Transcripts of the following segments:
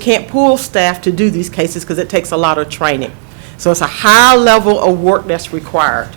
can't pull staff to do these cases because it takes a lot of training. So it's a high level of work that's required.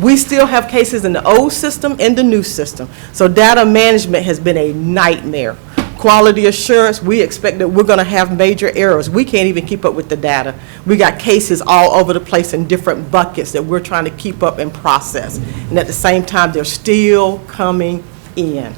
We still have cases in the old system and the new system. So data management has been a nightmare. Quality assurance, we expect that we're going to have major errors. We can't even keep up with the data. We got cases all over the place in different buckets that we're trying to keep up and process. And at the same time, they're still coming in,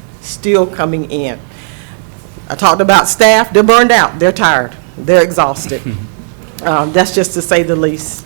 I talked about staff. They're burned out. They're tired. They're exhausted. That's just to say the least.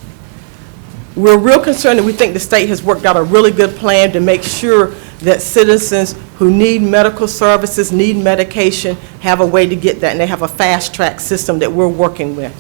We're real concerned that we think the state has worked out a really good plan to make sure that citizens who need medical services, need medication, have a way to get that, and they have a fast-track system that we're working with.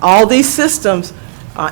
All these systems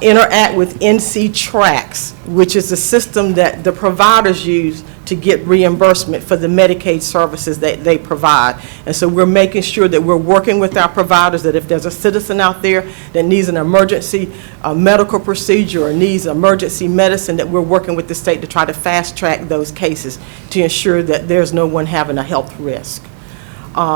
interact with NC Tracks, which is a system that the providers use to get reimbursement for the Medicaid services that they provide. And so we're making sure that we're working with our providers, that if there's a citizen out there that needs an emergency medical procedure or needs emergency medicine, that we're working with the state to try to fast track those cases to ensure that there's no one having a health risk.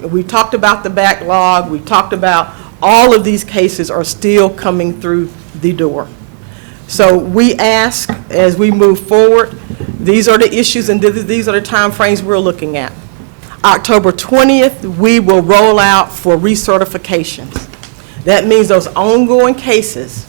We talked about the backlog. We talked about all of these cases are still coming through the door. So we ask, as we move forward, these are the issues and these are the time frames we're looking at. October 20th, we will roll out for recertifications. That means those ongoing cases,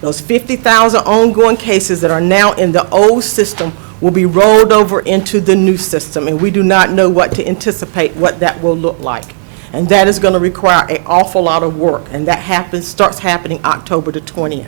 those 50,000 ongoing cases that are now in the old system will be rolled over into the new system, and we do not know what to anticipate what that will look like. And that is going to require an awful lot of work, and that starts happening October the 20th.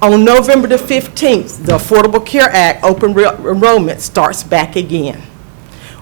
On November the 15th, the Affordable Care Act open enrollment starts back again.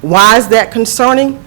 Why is that concerning?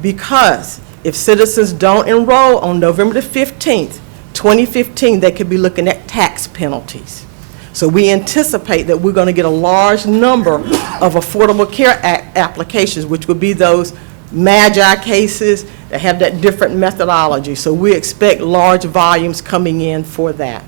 Because if citizens don't enroll on November the 15th, 2015, they could be looking at tax penalties. So we anticipate that we're going to get a large number of Affordable Care Act applications, which would be those MAGI cases that have that different methodology. So we expect large volumes coming in for that.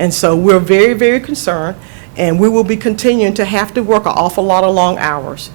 And so we're very, very concerned, and we will be continuing to have to work an awful lot of long hours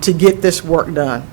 to get this work done.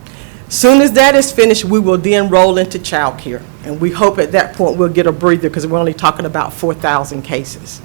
Soon as that is finished, we will then roll into child care. And we hope at that point we'll get a breather because we're only talking about 4,000 cases.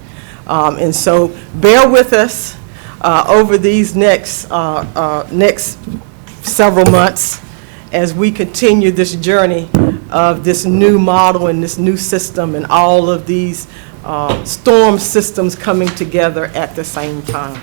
And so bear with us over these next several months as we continue this journey of this new model and this new system and all of these storm systems coming together at the same time.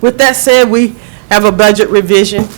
With that said, we have a budget revision,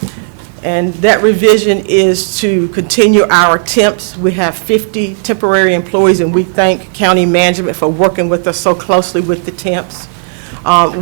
and that revision is to continue our attempts. We have 50 temporary employees, and we thank county management for working with us so closely with the temps.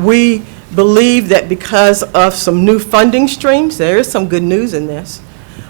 We believe that because of some new funding streams, there is some good news in this.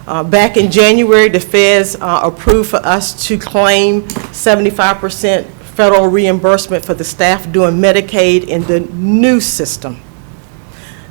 Back in January, the feds approved for us to claim 75% federal reimbursement for the staff doing Medicaid in the new system.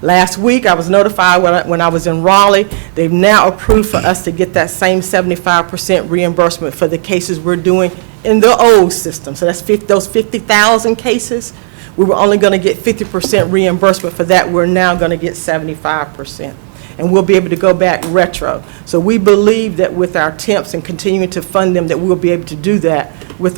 Last week, I was notified when I was in Raleigh, they've now approved for us to get that same 75% reimbursement for the cases we're doing in the old system. So that's those 50,000 cases. We were only going to get 50% reimbursement for that. We're now going to get 75%. And we'll be able to go back retro. So we believe that with our temps and continuing to fund them, that we'll be able to do that with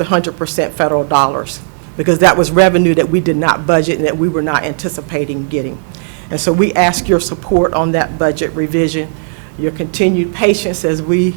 100% federal dollars, because that was revenue that we did not budget and that we were not anticipating getting. And so we ask your support on that budget revision, your continued patience as we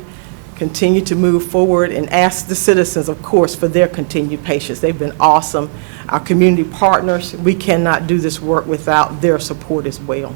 continue to move forward, and ask the citizens, of course, for their continued patience. They've been awesome. Our community partners, we cannot do this work without their support as well.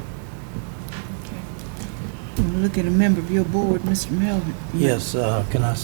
Look at a member of your board, Mr. Melvin. Yes, can I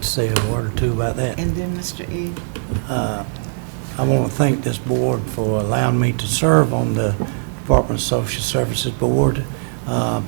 say a word or two about that? And then Mr. Ed. I want to thank this board for allowing me to serve on the Department of Social Services Board. That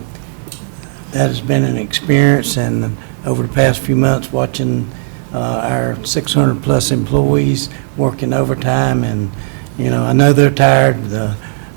has been an experience, and over the past few months watching our 600 plus employees working overtime, and you know, I know they're tired.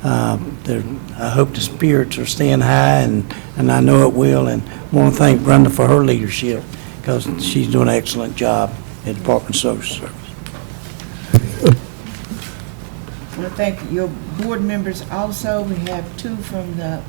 I hope the spirits are staying high, and I know it will, and I want to thank Brenda for her leadership, because she's doing an excellent job at the Department of Social Service. I want to thank your board members also. We have two from the,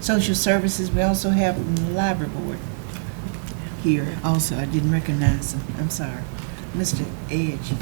Social Services. We also have from the Library Board. here also. I didn't recognize him. I'm sorry. Mr. Edge.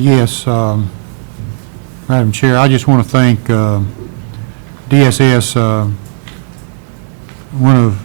Yes, Madam Chair, I just want to thank DSS. One of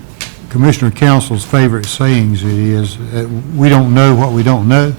Commissioner Council's favorite sayings is, we don't know what we don't know.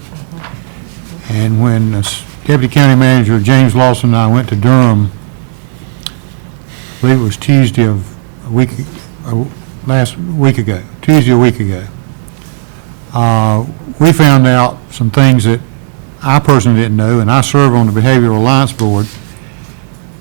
And when Deputy County Manager James Lawson and I went to Durham, I believe it was Tuesday of a week, last week ago, Tuesday a week ago, we found out some things that I personally didn't know, and I serve on the Behavioral Alliance Board,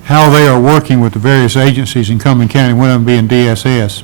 how they are working with the various agencies in Cumberland County, one of them being DSS.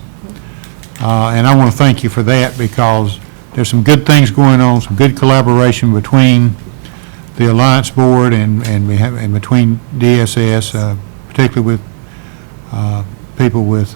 And I want to thank you for that, because there's some good things going on, some good collaboration between the Alliance Board and between DSS, particularly with people with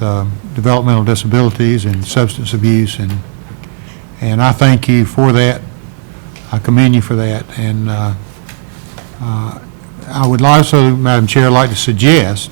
developmental disabilities and substance abuse, and I thank you for that. I commend you for that, and I would also, Madam Chair, like to suggest,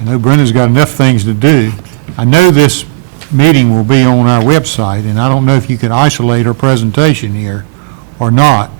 I know Brenda's got enough things to do. I know this meeting will be on our website, and I don't know if you can isolate her presentation here or not.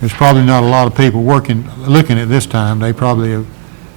There's probably not a lot of people looking at this time. They probably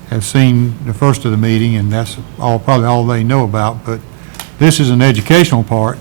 have seen the first of the meeting, and that's probably all they know about. But this is an educational part,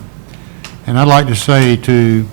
and I'd like to say to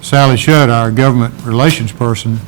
Sally Shudd, our government relations person,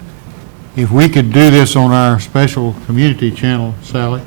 if we could do this on our special community channel, Sally,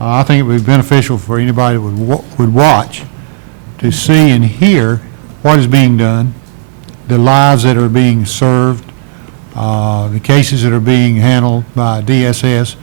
I think it would be beneficial for anybody that would watch to see and hear what is being done, the lives that are being served, the cases that are being handled by DSS,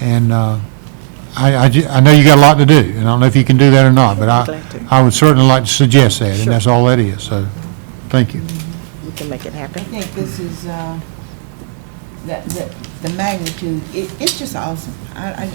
and I know you got a lot to do, and I don't know if you can do that or not, but I would certainly like to suggest that, and that's all that is. So, thank you. We can make it happen. I think this is the magnitude. It's just awesome. I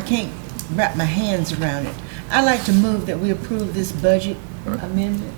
can't wrap my hands around it. I'd like to move that we approve this budget amendment.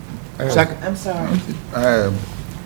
Second. I'm sorry.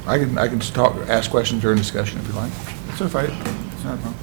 I can just ask questions during discussion if you like. It's okay. It's not a problem.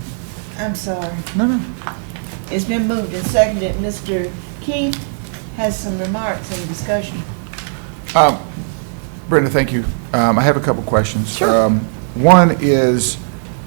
I'm sorry. No. It's been moved and seconded. Mr. Keith has some remarks and discussion. Brenda, thank you. I have a couple questions. Sure. One is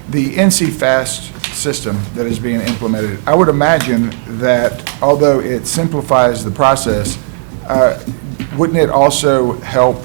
the NC Fast system that is being implemented. I would imagine that although it simplifies the process, wouldn't it also help,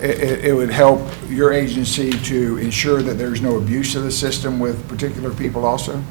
it would help your agency to ensure that there's no abuse of the system with particular people also?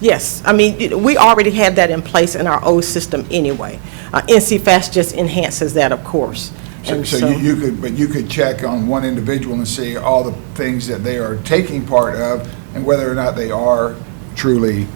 Yes, I mean, we already had that in place in our old system anyway. NC Fast just enhances that, of course. So you could check on one individual and see all the things that they are taking part of and whether or not they are truly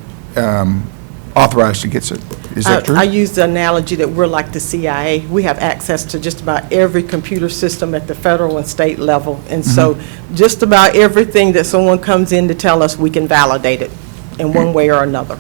authorized to get it. Is that true? I use the analogy that we're like the CIA. We have access to just about every computer system at the federal and state level. And so just about everything that someone comes in to tell us, we can validate it in one way or another.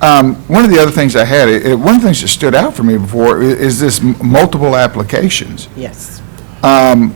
One of the other things I had, one of the things that stood out for me before is this multiple applications. Yes. I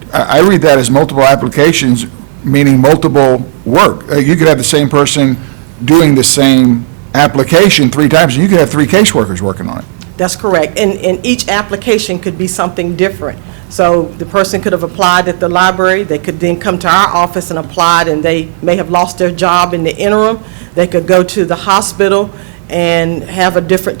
read that as multiple applications, meaning multiple work. You could have the same person doing the same application 3 times, and you could have 3 caseworkers working on it. That's correct. And each application could be something different. So the person could have applied at the library. They could then come to our office and applied, and they may have lost their job in the interim. They could go to the hospital and have a different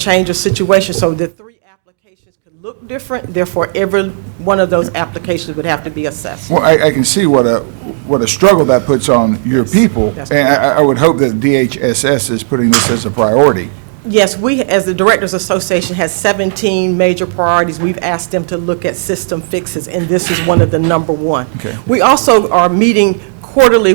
change of situation. So the 3 applications could look different. Therefore, every one of those applications would have to be assessed. Well, I can see what a struggle that puts on your people, That's and I would hope that DHSS is putting this as a priority. Yes, we, as the Directors Association, has 17 major priorities. We've asked them to look at system fixes, and this is one of the number 1. Okay. We also are meeting quarterly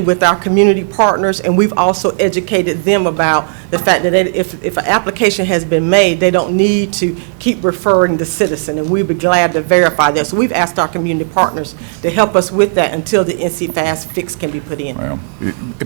with our community partners, and we've also educated them about the fact that if an application has been made, they don't need to keep referring the citizen, and we'd be glad to verify that. So we've asked our community partners to help us with that until the NC Fast fix can be put in. Well,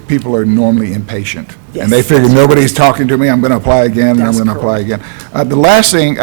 people are normally impatient, Yes, and they figure that's nobody's talking to me, I'm going to apply again, and I'm That's going to apply correct. again. The last thing,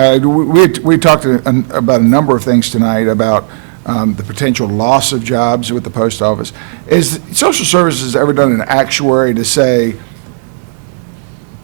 we talked about a number of things tonight about the potential loss of jobs with the post office. Is Social Services ever done an actuary to say,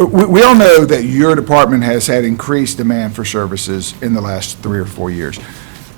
we all know that your department has had increased demand for services in the last 3 or 4 years.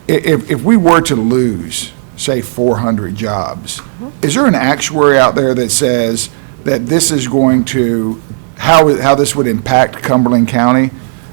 If we were to lose, say, 400 jobs, is there an actuary out there that says that this is going to, how this would impact Cumberland County?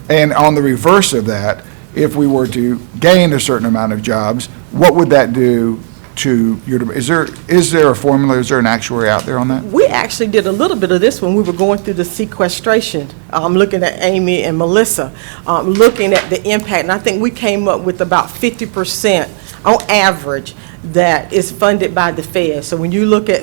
And on the reverse of that, if we were to gain a certain amount of jobs, what would that do to your, is there a formula, is there an actuary out there on that? We actually did a little bit of this when we were going through the sequestration, looking at Amy and Melissa, looking at the impact, and I think we came up with about 50% on average that is funded by the Fed. So when you look at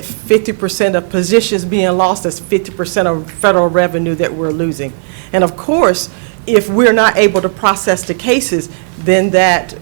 50% of positions being lost, that's 50% of federal revenue that we're losing. And of course, if we're not able to process the cases, then that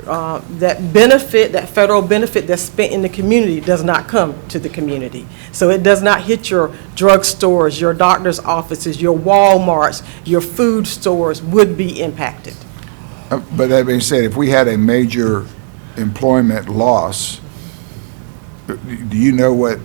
benefit, that federal benefit that's spent in the community does not come to the community. So it does not hit your drugstores, your doctor's offices, your Walmarts, your food stores would be impacted. But that being said, if we had a major employment loss, do you know what,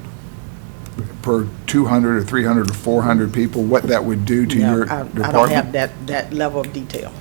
per 200 or 300 or 400 people, what that would do to your department? I don't have that level of detail.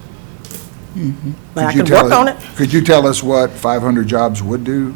But I Could you can work on it. Could you tell us what 500 jobs would do?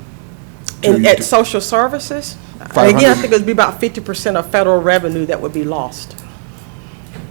At social services, again, I 500 think it would be about 50% of federal revenue that would be lost.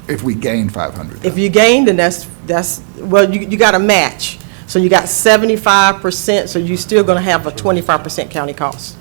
If we gained 500? If you gain, then that's well, you got a match. So you got 75%, so you're still going to have a 25% county cost.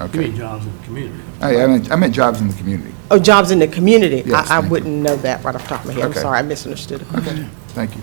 Okay. You mean jobs in the community? I meant jobs in the community. Oh, jobs in the community? Yes, I thank you. wouldn't know that right off the top of my head. I'm Okay. sorry, I misunderstood. Okay, thank you.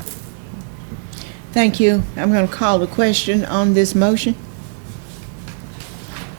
Thank you. I'm going to call the question on this motion,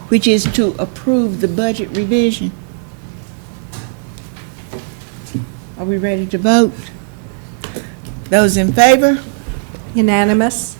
which is to approve the budget revision. Are we ready to vote? Those in favor? Unanimous.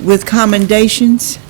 With commendations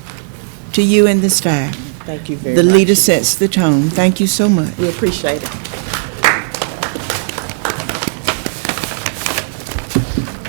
to you and the staff. Thank you very The much. leader sets the tone. Thank you so much. We appreciate it.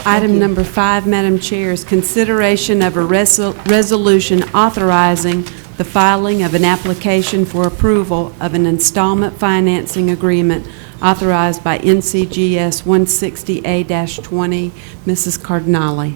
Item number 5, Madam Chair, is consideration of a resolution authorizing the filing of an application for approval of an installment financing agreement authorized by NCGS 160A-20. Mrs. Cardinale.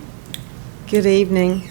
Good evening.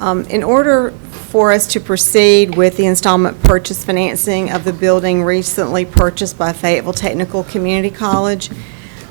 In order for us to proceed with the installment purchase financing of the building recently purchased by Fayetteville Technical Community College,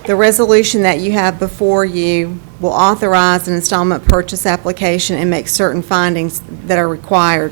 the resolution that you have before you will authorize an installment purchase application and make certain findings that are required.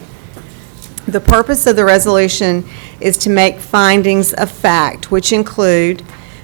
The purpose of the resolution is to make findings of fact, which include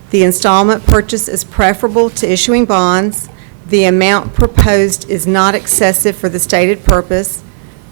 the installment purchase is preferable to issuing bonds, the amount proposed is not excessive for the stated purpose,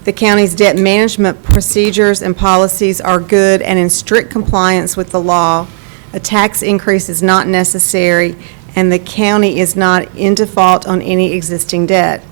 the county's debt management procedures and policies are good and in strict compliance with the law, a tax increase is not necessary, and the county is not in default on any existing debt.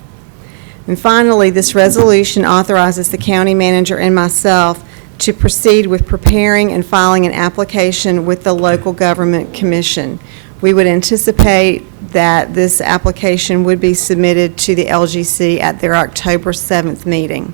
And finally, this resolution authorizes the county manager and myself to proceed with preparing and filing an application with the local government commission. We would anticipate that this application would be submitted to the LGC at their October 7th meeting.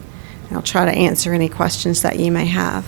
And I'll try to answer any questions that you may have.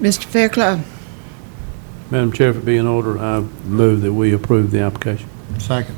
Mr. Fairclough? Madam Chair, if it be in order, I move that we approve the application. Second.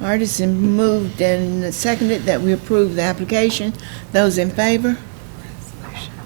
All right, it's been moved and seconded that we approve the application. Those in favor?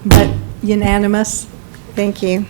But unanimous. Thank you.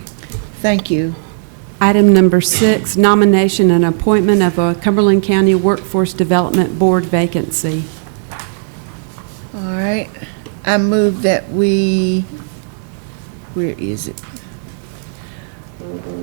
Thank you. Item number 6, nomination and appointment of a Cumberland County Workforce Development Board vacancy. All right, I move that we, where is it?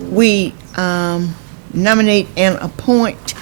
We nominate and appoint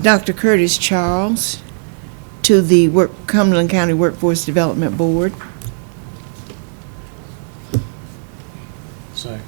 Dr. Curtis Charles to the Cumberland County Workforce Development Board. Second.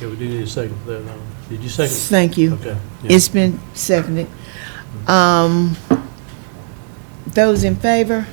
Yeah, we do need a second for that, though. Did you second? Thank you. Okay. yeah. It's been seconded. Those in favor?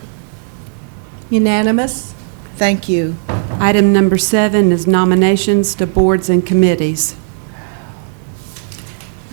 Unanimous. Thank you. Item number 7 is nominations to boards and committees.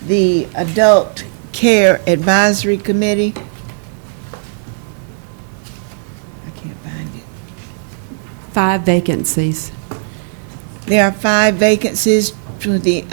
The Adult Care Advisory Committee. I can't find it. 5 vacancies. There are 5 vacancies to the,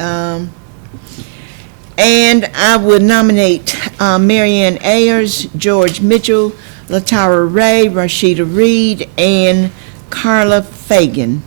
and I would nominate Mary Ann Ayers, George Mitchell, Latara Ray, Rashida Reed, and Carla Fagan.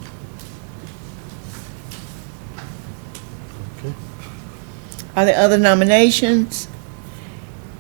Are there other nominations?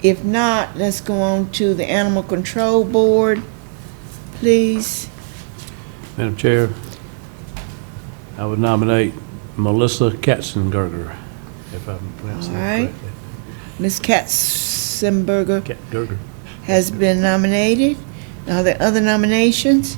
If not, let's go on to the Animal Control Board, please. Madam Chair, I would nominate Melissa Katzenberger, if I'm pronouncing All that right. correctly. Ms. Katzenberger Katzenberger. has been nominated. Are there other nominations?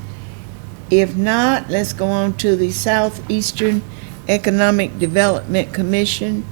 If not, let's go on to the Southeastern Economic Development Commission.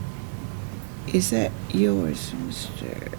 Is that yours, Mr.?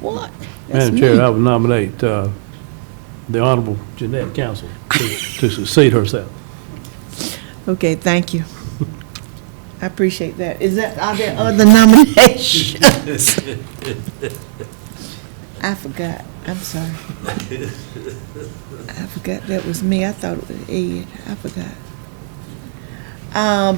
What? That's Madam Chair, me. I would nominate the Honorable Jeanette Council to succeed herself. Okay, thank you. I appreciate that. Are there other nominations? I forgot. I'm sorry. I forgot that was me. I thought it was Ed. I forgot.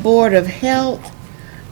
Board of Health,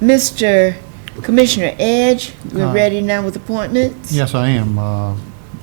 Mr. Commissioner Edge, we're ready now with appointments? Yes, I am.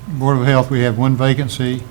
Board of Health, we have 1 vacancy.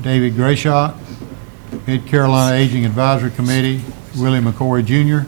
David Grayshock. Mid-Carolina Aging Advisory Committee, Willie McCoy Jr.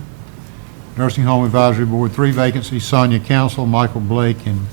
Nursing Home Advisory Board, 3 vacancies. Sonia Council, Michael Blake, and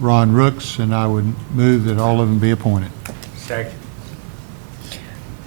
Ron Rooks, and I would move that all of them be appointed. Second.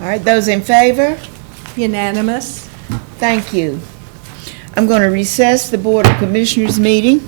All right, those in favor? Unanimous. Thank you. I'm going to recess the Board of Commissioners meeting,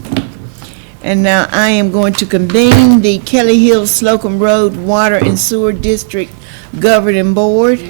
and now I am going to convene the Kelly Hill Slocum Road Water and Sewer District Governing Board.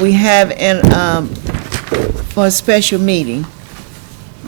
We have for a special meeting.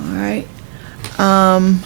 All right. And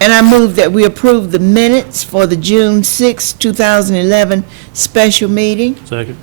I move that we approve the minutes for the June 6, 2011 special meeting. Second.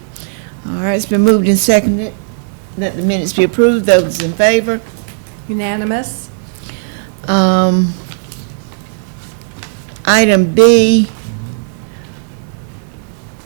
All right, it's been moved and seconded that the minutes be approved. Those in favor? Unanimous. Item B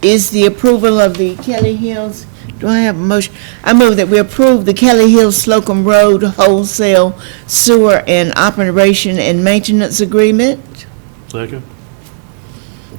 is the approval of the Kelly Hills. Do I have a motion? I move that we approve the Kelly Hills Slocum Road Wholesale Sewer and Operation and Maintenance Agreement. Second.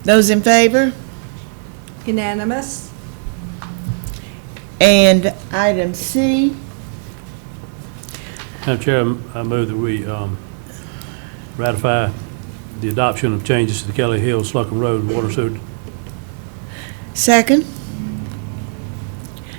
Those in favor? Unanimous. And item C, Madam Chair, I move that we ratify the adoption of changes to the Kelly Hill Slocum Road Water Sewer. second.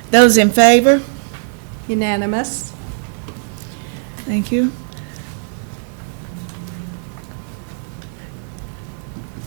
Those in favor? Unanimous. Thank you.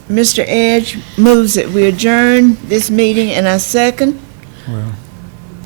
Mr. Edge moves that we adjourn this meeting, and I second. Well,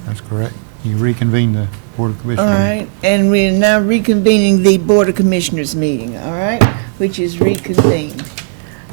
that's correct. You reconvene the Board of All Commissioners. right, and we're now reconvening the Board of Commissioners meeting, all right, which is reconvened.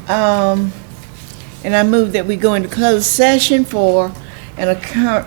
And I move that we go into closed session for an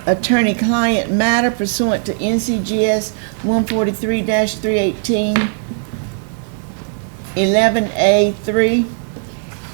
attorney-client matter pursuant to NCGS 143-318, 11A3,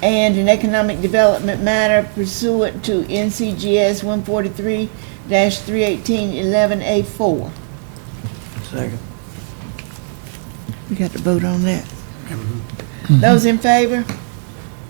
and an economic development matter pursuant to NCGS 143-318, 11A4. Second. We got to vote on that. Those in favor?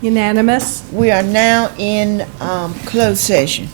Unanimous. We are now in closed session.